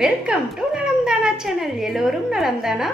Welcome to நலம்தானா channel. எல்லோரும் நலம்தானா?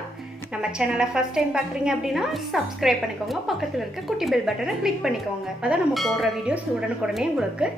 நம்ம சேனலை ஃபர்ஸ்ட் டைம் பார்க்குறீங்க அப்படின்னா சப்ஸ்கிரைப் பண்ணிக்கோங்க. பக்கத்தில் இருக்க குட்டி பெல் பட்டனை கிளிக் பண்ணிக்கோங்க. அதான் நம்ம போடுற வீடியோஸ் உடனுக்குடனே உங்களுக்கு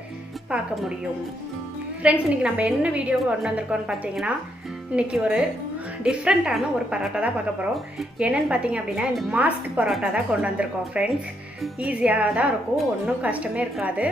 பார்க்க முடியும். ஃப்ரெண்ட்ஸ், இன்றைக்கி நம்ம என்ன வீடியோ கொண்டு வந்திருக்கோம்னு பார்த்தீங்கன்னா, இன்றைக்கி ஒரு டிஃப்ரெண்ட்டான ஒரு பரோட்டா தான் பார்க்க போகிறோம். என்னென்னு பார்த்தீங்க அப்படின்னா, இந்த மாஸ்க் பரோட்டா தான் கொண்டு வந்திருக்கோம் ஃப்ரெண்ட்ஸ். ஈஸியாக தான் இருக்கும், ஒன்றும் கஷ்டமே இருக்காது,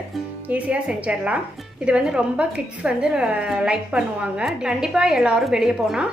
ஈஸியாக செஞ்சிடலாம். இது வந்து ரொம்ப கிட்ஸ் வந்து லைக் பண்ணுவாங்க. கண்டிப்பாக எல்லோரும் வெளியே போனால்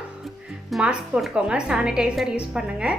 மாஸ்க் போட்டுக்கோங்க, சானிடைசர் யூஸ் பண்ணுங்கள்,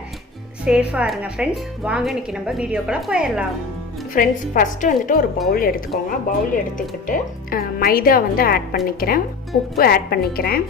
சேஃபாக இருங்க ஃப்ரெண்ட்ஸ். வாங்க இன்றைக்கி நம்ம வீடியோக்குள்ளே போயிடலாம். ஃப்ரெண்ட்ஸ், ஃபஸ்ட்டு வந்துட்டு ஒரு பவுல் எடுத்துக்கோங்க. பவுல் எடுத்துக்கிட்டு மைதா வந்து ஆட் பண்ணிக்கிறேன், உப்பு ஆட் பண்ணிக்கிறேன்.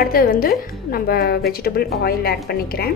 அடுத்தது வந்து நம்ம வெஜிடபிள் ஆயில் ஆட் பண்ணிக்கிறேன்.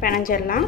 பிணைஞ்சிடலாம்.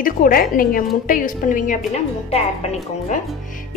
இது கூட நீங்கள் முட்டை யூஸ் பண்ணுவீங்க அப்படின்னா முட்டை ஆட் பண்ணிக்கோங்க,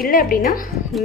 இல்லை அப்படின்னா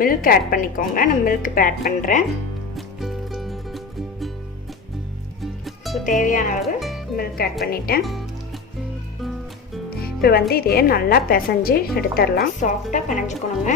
மில்க் ஆட் பண்ணிக்கோங்க. நான் மில்க் இப்போ ஆட் பண்ணுறேன். ஸோ தேவையான அளவு மில்க் ஆட் பண்ணிட்டேன். இப்போ வந்து இதே நல்லா பிசைஞ்சு எடுத்துடலாம். சாஃப்டாக பிணைஞ்சிக்கணுங்க.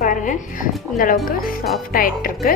பாருங்கள், இந்த அளவுக்கு சாஃப்ட் ஆகிட்டுருக்கு.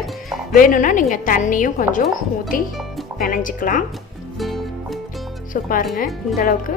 வேணும்னா நீங்கள் தண்ணியும் கொஞ்சம் ஊற்றி பிணைஞ்சிக்கலாம். ஸோ பாருங்கள், இந்த அளவுக்கு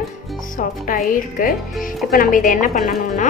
சாஃப்டாகி இருக்குது. இப்போ நம்ம இதை என்ன பண்ணணும்னா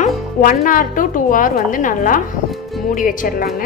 1 hour to 2 hour வந்து நல்லா மூடி வச்சிடலாங்க.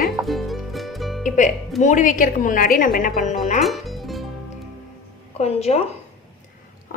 இப்போ மூடி வைக்கிறதுக்கு முன்னாடி நம்ம என்ன பண்ணணும்னா, கொஞ்சம்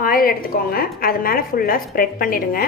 ஆயில் எடுத்துக்கோங்க, அது மேலே ஃபுல்லாக ஸ்ப்ரெட் பண்ணிடுங்க.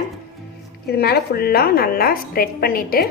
இது மேலே ஃபுல்லாக நல்லா ஸ்ப்ரெட் பண்ணிவிட்டு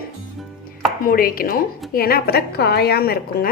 மூடி வைக்கணும். ஏன்னா அப்போ தான் காயாமல் இருக்குங்க.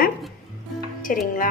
சரிங்களா?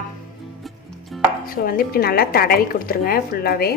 ஸோ வந்து இப்படி நல்லா தடவி கொடுத்துருங்க. ஃபுல்லாகவே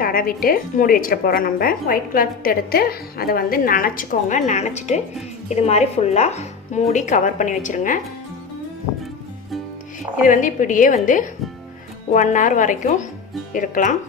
தடவிட்டு மூடி வச்சிட போகிறோம். நம்ம ஒயிட் கிளாத் எடுத்து அதை வந்து நனைச்சிக்கோங்க. நனைச்சிட்டு இது மாதிரி ஃபுல்லாக மூடி கவர் பண்ணி வச்சுருங்க. இது வந்து இப்படியே வந்து 1 hour வரைக்கும் இருக்கலாம்,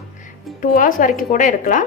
2 hours வரைக்கும் கூட இருக்கலாம்.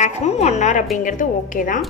மேக்ஸிமம் 1 hour அப்படிங்கிறது ஓகே தான்.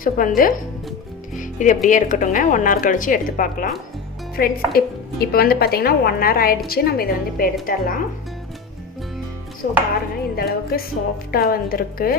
ஸோ இப்போ வந்து இது எப்படியே இருக்கட்டுங்க. 1 hour கழித்து எடுத்து பார்க்கலாம். ஃப்ரெண்ட்ஸ், இப்போ வந்து பார்த்திங்கன்னா 1 hour ஆகிடுச்சு. நம்ம இதை வந்து இப்போ எடுத்துடலாம். ஸோ பாருங்கள், இந்த அளவுக்கு சாஃப்டாக வந்திருக்கு.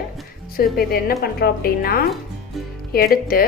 ஸோ இப்போ இது என்ன பண்ணுறோம் அப்படின்னா, எடுத்து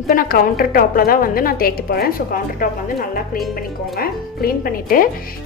இப்போ நான் கவுண்டர் டாப்பில் தான் வந்து நான் தேய்க்க போகிறேன். ஸோ கவுண்டர் டாப் வந்து நல்லா க்ளீன் பண்ணிக்கோங்க. க்ளீன் பண்ணிவிட்டு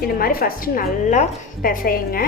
இந்த மாதிரி ஃபஸ்ட்டு நல்லா பிசையுங்க.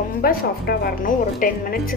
ரொம்ப சாஃப்டாக வரணும். ஒரு 10 minutes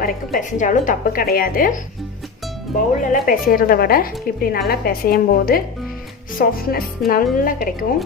வரைக்கும் பிசைஞ்சாலும் தப்பு கிடையாது. பவுலெல்லாம் பிசைகிறத விட இப்படி நல்லா பிசையும் போது சாஃப்ட்னஸ் நல்லா கிடைக்கும்.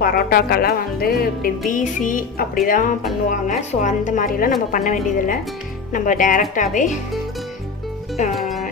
பரோட்டாக்கெல்லாம் வந்து இப்படி வீசி அப்படி தான் பண்ணுவாங்க. ஸோ அந்த மாதிரிலாம் நம்ம பண்ண வேண்டியதில்லை. நம்ம டைரெக்டாகவே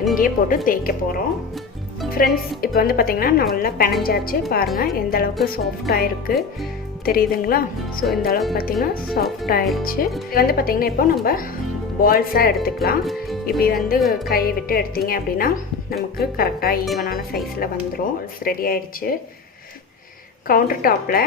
இங்கேயே போட்டு தேய்க்க போகிறோம். ஃப்ரெண்ட்ஸ், இப்போ வந்து பார்த்திங்கன்னா நல்லா பிணைஞ்சாச்சு. பாருங்கள் எந்த அளவுக்கு சாஃப்டாக இருக்குது, தெரியுதுங்களா? ஸோ இந்த அளவுக்கு பார்த்திங்கன்னா சாஃப்டாகிடுச்சு. இது வந்து பார்த்திங்கன்னா இப்போ நம்ம பால்ஸாக எடுத்துக்கலாம். இப்படி வந்து கையை விட்டு எடுத்தீங்க அப்படின்னா நமக்கு கரெக்டாக ஈவனான சைஸில் வந்துடும். ரெடி ஆகிடுச்சு. கவுண்டர் டாப்பில்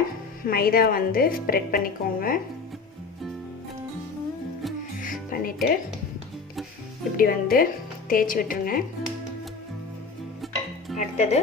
மைதா வந்து ஸ்ப்ரெட் பண்ணிக்கோங்க. பண்ணிவிட்டு இப்படி வந்து தேய்ச்சி விட்டுருங்க. அடுத்தது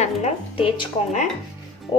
நல்லா தேய்ச்சிக்கோங்க.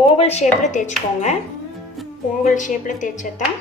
ஓவல் ஷேப்பில் தேய்ச்சிக்கோங்க. ஓவல் ஷேப்பில் தேய்ச்சா தான்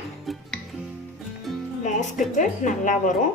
மாஸ்க்குக்கு நல்லா வரும்.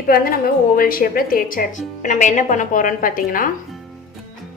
இப்போ வந்து நம்ம ஓவல் ஷேப்பில் தேய்ச்சாச்சு. இப்போ நம்ம என்ன பண்ண போகிறோன்னு பார்த்தீங்கன்னா,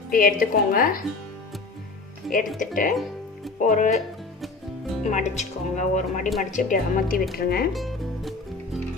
இப்படி எடுத்துக்கோங்க. எடுத்துட்டு ஒரு மடிச்சுக்கோங்க. ஒரு மடி மடித்து இப்படி அமர்த்தி விட்டுருங்க.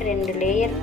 2 லேயர்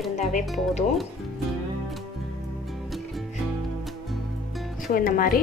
இருந்தாவே போதும். ஸோ இந்த மாதிரி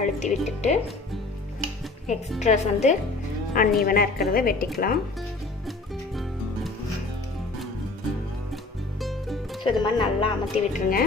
அழுத்தி விட்டுட்டு எக்ஸ்ட்ராஸ் வந்து அன்ஈவனாக இருக்கிறத வெட்டிக்கலாம். ஸோ இது மாதிரி நல்லா அமர்த்தி விட்டுருங்க.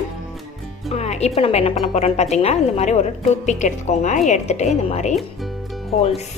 இப்போ நம்ம என்ன பண்ண போகிறோம்னு பார்த்தீங்கன்னா, இந்த மாதிரி ஒரு டூத்பிக் எடுத்துக்கோங்க. எடுத்துகிட்டு இந்த மாதிரி ஹோல்ஸ்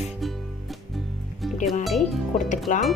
இப்படி மாதிரி கொடுத்துக்கலாம்.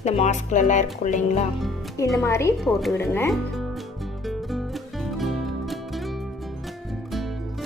இந்த மாஸ்க்லலாம் இருக்கும் இல்லைங்களா, இந்த மாதிரி போட்டு விடுங்க.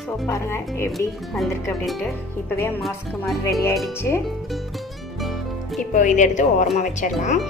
ஸோ பாருங்கள் எப்படி வந்திருக்கு அப்படின்ட்டு. இப்போவே மாஸ்க் மாதிரி ரெடி ஆகிடுச்சு. இப்போ இதை எடுத்து ஓரமாக வச்சிடலாம்.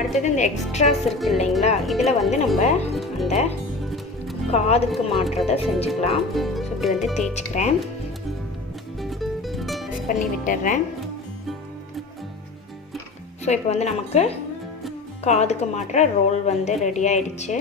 அடுத்தது இந்த எக்ஸ்ட்ராஸ் இருக்குது இல்லைங்களா, இதில் வந்து நம்ம அந்த காதுக்கு மாட்டுறதை செஞ்சுக்கலாம். ஸோ இப்படி வந்து தேய்ச்சிக்கிறேன். பண்ணி விட்டுறேன். ஸோ இப்போ வந்து நமக்கு காதுக்கு மாட்டுற ரோல் வந்து ரெடி ஆகிடுச்சு.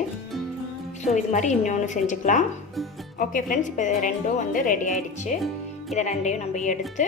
ஸோ இது மாதிரி இன்னொன்று செஞ்சுக்கலாம். ஓகே ஃப்ரெண்ட்ஸ், இப்போ ரெண்டும் வந்து ரெடி ஆகிடுச்சு. இதை ரெண்டையும் நம்ம எடுத்து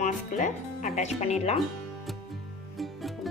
மாஸ்கில் அட்டாச் பண்ணிடலாம்.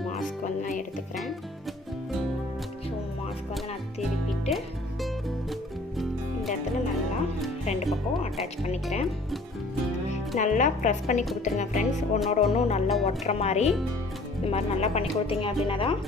மாஸ்க் வந்து நான் எடுத்துக்கிறேன். ஸோ மாஸ்க் வந்து நான் திருப்பிட்டு இந்த இடத்துல நல்லா 2 பக்கம் அட்டாச் பண்ணிக்கிறேன். நல்லா ப்ரெஸ் பண்ணி கொடுத்துருங்க ஃப்ரெண்ட்ஸ். ஒன்றோட ஒன்றும் நல்லா ஒட்டுற மாதிரி இந்த மாதிரி நல்லா பண்ணி கொடுத்தீங்க அப்படின்னா தான்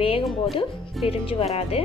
வேகும்போது பிரிஞ்சு வராது.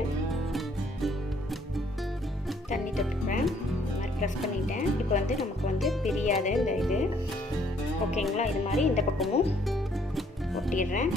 தண்ணி தொட்டுக்கிறேன். இந்த மாதிரி ப்ரெஸ் பண்ணிட்டேன். இப்போ வந்து நமக்கு வந்து பிரியாது இந்த இது. ஓகேங்களா? இது மாதிரி இந்த பக்கமும் ஒட்டிடுறேன்.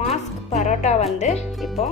மாஸ்க் பரோட்டா வந்து இப்போ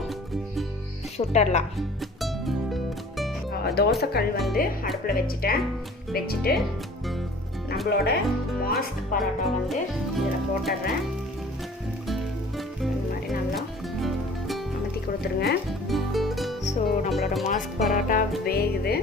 சுட்டரலாம். தோசைக்கல் வந்து அடுப்பில் வச்சுட்டு நம்மளோட மாஸ்க் பரோட்டா வந்து இதில் போட்டுடுறேன். இந்த மாதிரி நல்லா அமர்த்தி கொடுத்துருங்க. ஸோ நம்மளோட மாஸ்க் பரோட்டா வேகுது.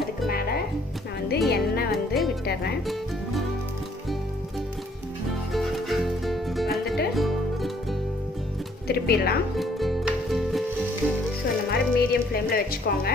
அதுக்கு மேலே நான் வந்து எண்ணெய் வந்து விட்டுறேன். வந்துட்டு திருப்பிடலாம். ஸோ இந்த மாதிரி மீடியம் ஃப்ளேமில் வச்சுக்கோங்க.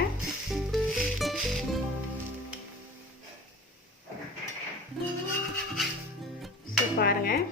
ஸோ பாருங்கள்,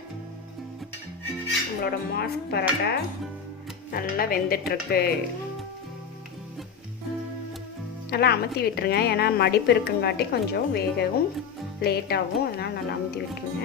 நம்மளோட மாஸ்க் பரோட்டா நல்லா வெந்துட்டுருக்கு. நல்லா அமுத்தி விட்டுருங்க. ஏன்னா மடிப்பு இருக்குங்காட்டி கொஞ்சம் வேகவும் லேட் ஆகும். அதனால் நல்லா அமுத்தி விட்டுருங்க.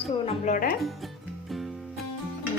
ஸோ நம்மளோட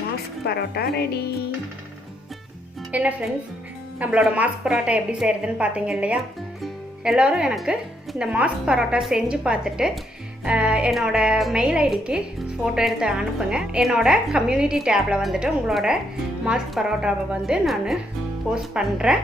மாஸ்க் பரோட்டா ரெடி. என்ன ஃப்ரெண்ட்ஸ், நம்மளோட மாஸ்க் பரோட்டா எப்படி செய்கிறதுன்னு பார்த்தீங்க இல்லையா? எல்லோரும் எனக்கு இந்த மாஸ்க் பரோட்டா செஞ்சு பார்த்துட்டு என்னோடய மெயில் ஐடிக்கு ஃபோட்டோ எடுத்து அனுப்புங்க. என்னோடய கம்யூனிட்டி டேப்பில் வந்துட்டு உங்களோட மாஸ்க் பரோட்டாவை வந்து நான் போஸ்ட் பண்ணுறேன்.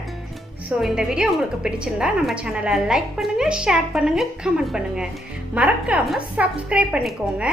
ஸோ இந்த வீடியோ உங்களுக்கு பிடிச்சிருந்தா நம்ம சேனலை லைக் பண்ணுங்கள், ஷேர் பண்ணுங்கள், கமெண்ட் பண்ணுங்கள். மறக்காமல் சப்ஸ்கிரைப் பண்ணிக்கோங்க.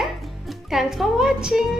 தேங்க்ஸ் ஃபார் வாட்சிங்.